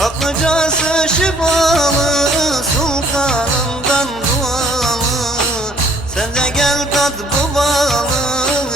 Atlıcası şifalı, sultanımdan dualı. Sen de gel tat bu balı,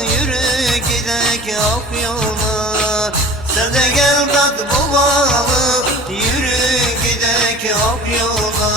yürü gidek Afyon'a. Sen de gel tat bu balı, yürü gidek Afyon'a.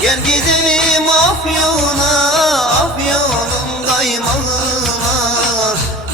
Gel gidelim Afyon'a, Afyon'un kaymağına.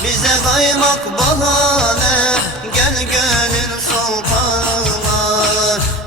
Bize kaymak bahane, gel gönül sultanına.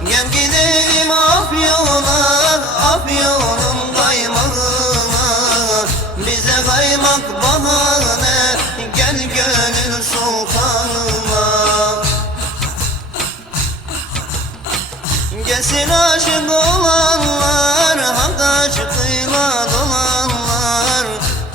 Gel gidelim Afyon'a, Afyon'un kaymağına. Bize kaymak bahane, gel gönül sultanına. Gelsin aşık olanlar, hakka aşkıyla dolanlar.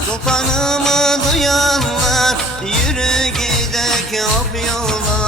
Sultanımı duyanlar, yürü gidek Afyon'a.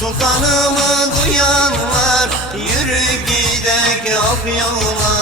Sultanımı duyanlar, yürü gidek Afyon'a.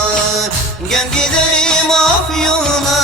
Gel gidelim Afyon'a,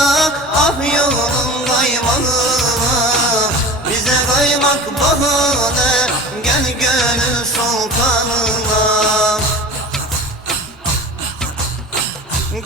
Afyon'un kaymağına. Bize kaymak bahane, gel gönül sultanına.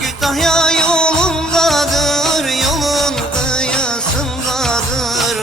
Kütahya yolundadır, yolun kıyısındadır.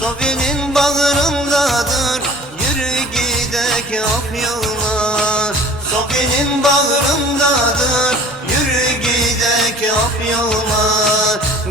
Sofi'nin bağrındadır, yürü gidek Afyon'a. Sofi'nin bağrındadır, yürü gidek Afyon'a.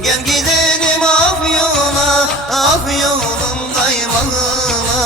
Gel gidelim Afyon'a, Afyon'un kaymağına.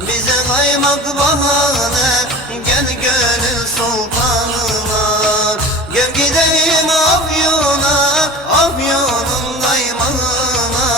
Bize kaymak bahane, gel gönül sultanına. Gel gidelim Afyon'a, Afyon'un kaymağına.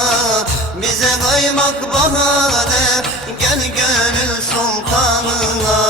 Bize kaymak bahane, gel gönül sultanına.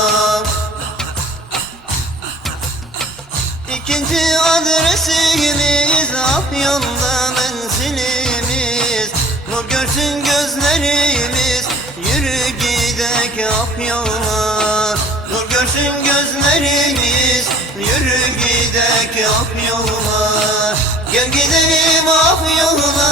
İkinci adresimiz Afyon'da menzilimiz. Nur görsün gözlerimiz, yürü gidek Afyon'a. Nur görsün gözlerimiz, yürü gidek Afyon'a. Gel gidelim Afyon'a,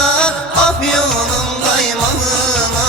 Afyon'un kaymağına.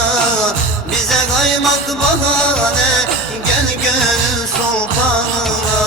Bize kaymak bahane, gel gönül sultanına.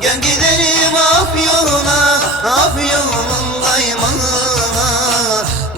Gel gidelim Afyon'a, Afyon'un kaymağına.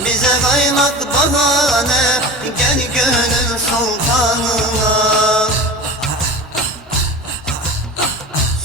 Bize kaymak bahane, gel gönül sultanına.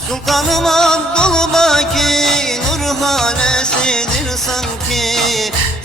Sultanım Abdülbaki, nur hanesidir sanki.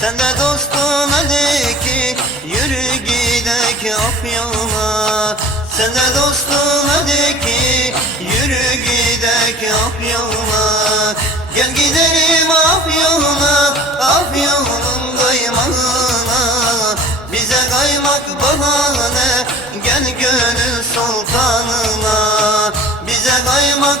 Sen de dostuna de ki, yürü gidek Afyon'a. Sen de dostuna de ki, yürü gidek Afyon'a. Gel gidelim